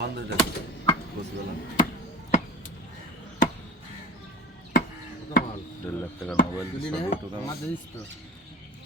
100 বসবেলা 1.5 লাখ টাকার মোবাইল আমাদের তো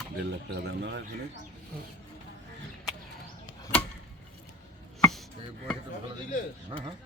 1.5 লাখ টাকা দাম না এখানে হ্যাঁ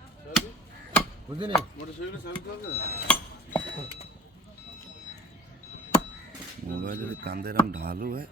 বুঝলি না मोबाइल कांदे हम ढालू है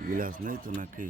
गिलास नहीं तो ना कि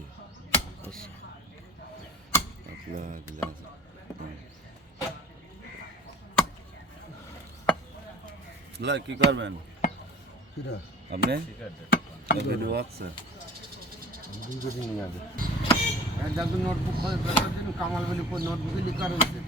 पतला गिलास ला की करবেন আপনি ভিডিও আছে ভিডিও দিন আগে একদম নোটবুক করে ব্যাপার দিন কামাল বলি নোটবুকে লিখা রয়েছে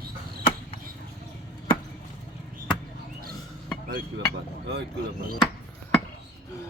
এই কি ব্যাপার ওই কি ব্যাপার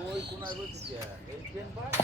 ওই কোনায় বসে এই ট্রেন পাস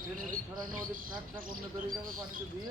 ট্রেনের ছড়ানো ওদের কাটটা কোনে বেরিয়ে যাবে পানিতে দিয়ে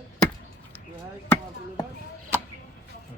এই হাই কামাল বলে বাস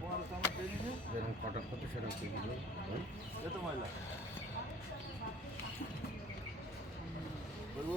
বড় কামাল ট্রেনে যেরকম ফটক করতে সেরকম কি দিল এত ময়লা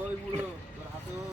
ওই মুড়ো